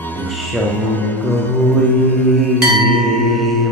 निशंक होई रे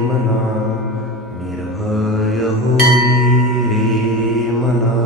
मना, निर्भय होई रे मना,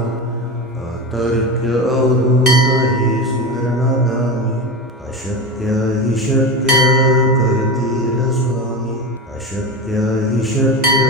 अतर्क्य अवधूत हे स्मरणगामी, अशक्य हि शक्य करतील स्वामी, अशक्य हि शक्य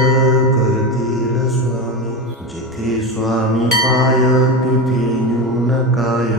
करतील स्वामी. जिथे स्वामी पाय तिथे न्यून काय,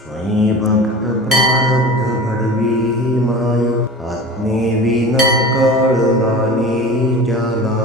स्वयं भक्त प्रारब्ध घडवी ही माय. आत्मेविन कळलानी ज्याला,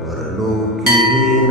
परलोकी न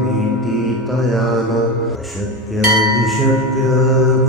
भीती तयाला. अशक्य हि शक्य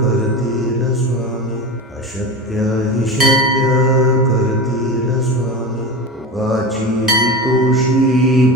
करतील स्वामी, अशक्य हि शक्य करतील स्वामी. उगाची भीतोषी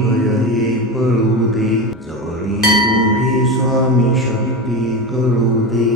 भय हे पळू दे, जवळी उभी स्वामी शक्ती कळू दे.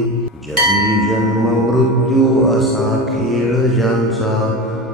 जगी जन्म मृत्यू असा खेळ ज्यांचा,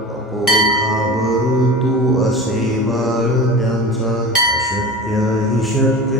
नको घाबरू तू असे बाळ त्यांचा. अशक्य हि शक्य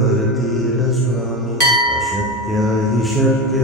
करतील स्वामी, अशक्य हि शक्य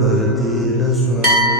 करतील स्वामी.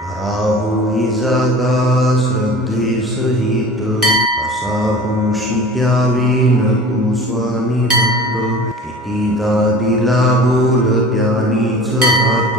खरा होई जागा श्रद्धे सहित, असा होशी द्यावी न तू स्वामी भक्त. कितीदा दिला बोल त्यानीच हात,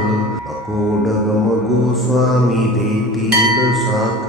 नको डगमगू स्वामी देतील साथ.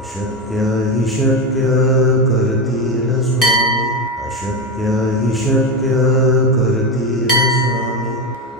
अशक्य हि शक्य करतील स्वामी, अशक्य हि शक्य करतील स्वामी.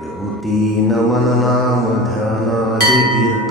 विभूती नमन नाम ध्यानादि तीर्थ,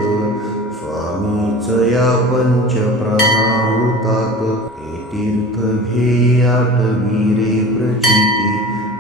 स्वामीच या पंच प्राणामृतात. हे तीर्थ घेई आठवी रे प्रचिती,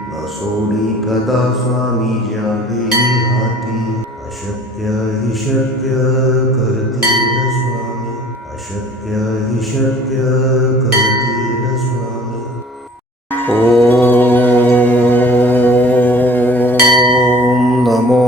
न सोडी कदा स्वामी ज्या घेई हाती. अशक्य हि शक्य करतील स्वामी, अशक्य हि शक्य करतील स्वामी. ओम नमो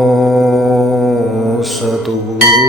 सद्गुरु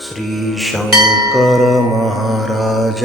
श्री शंकर महाराजाय.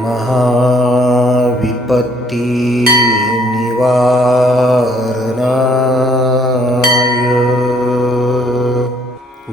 महाविपत्ती निवारणाय,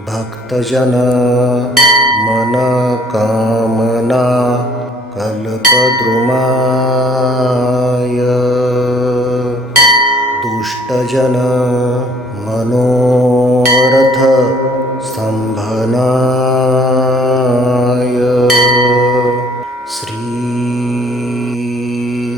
भक्तजन मन कामना कल्पद्रुमाय. दुष्टजन मनोरथ स्तंभनाय. श्री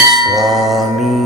स्वामी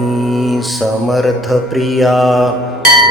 समर्थ प्रिया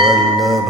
वल्लभाय,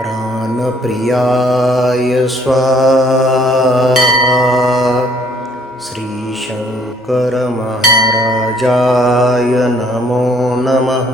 प्राणप्रियाय स्वाहा. श्री शंकर महाराजाय नमो नमः,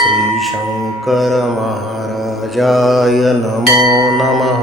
श्री शंकर महाराजाय नमो नमः,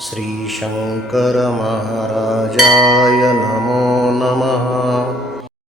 श्री शंकर महाराजाय नमो नमः.